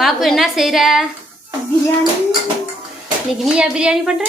பாப்பு என்ன செய்யற? பிரியாணி. இன்னைக்கு நீயா பிரியாணி பண்ற?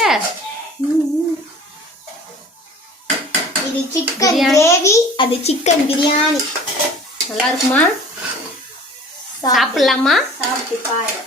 இது சிக்கன் கிரேவி, அது சிக்கன் பிரியாணி. நல்லா இருக்குமா? சாப்பிடலாமா? சாப்பிட்டு பாரு.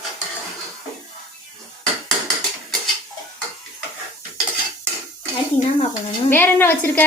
அடுத்து என்னம்மா பண்ணணும்? வேற என்ன வச்சிருக்க?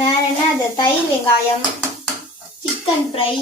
வேற என்ன? அது தயிர் வெங்காயம், சிக்கன் ஃப்ரை.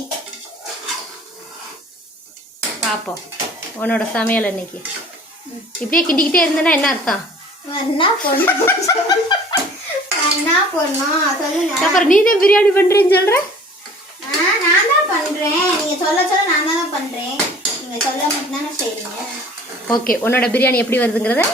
பார்ப்போம் உன்னோட சமையல் இன்னைக்கு. இப்படியே கிண்டிக்கிட்டே இருந்தேன்னா என்ன அர்த்தம்? என்ன பண்ணணும்? என்ன பண்ணணும் சொல்லுங்க. அப்புறம் நீ தான் பிரியாணி பண்றேன்னு சொல்ற. நான் தான் பண்றேன். நீங்க சொல்ல சொல்ல நான் தான் பண்றேன். நீங்க சொல்ல மட்டும் தானே செய்றீங்க. ஓகே, உன்னோட பிரியாணி எப்படி வருதுங்கிறத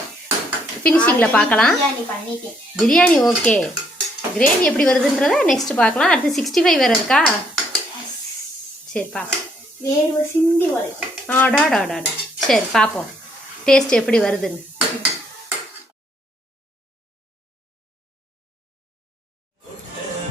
ஃபினிஷிங்கில் பார்க்கலாம். பிரியாணி பண்ணிட்டேன். பிரியாணி ஓகே, கிரேவி எப்படி வருதுன்றத நெக்ஸ்ட் பார்க்கலாம். அடுத்து 65 வேறு இருக்கா? சரி பார்ப்போம். வேர்வை சிந்தி வளைக்கும். ஆடாடாடாடா. சரி பார்ப்போம் டேஸ்ட் எப்படி வருதுன்னு.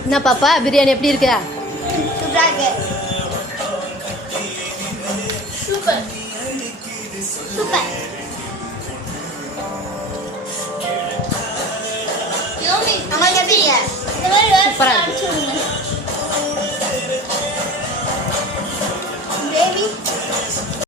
என்ன பாப்பா, பிரியாணி எப்படி இருக்கா? சூப்பரா இருக்கு. Super super. உங்களுக்கு எப்படி? இந்த மாதிரி சூப்பரா இருக்கு.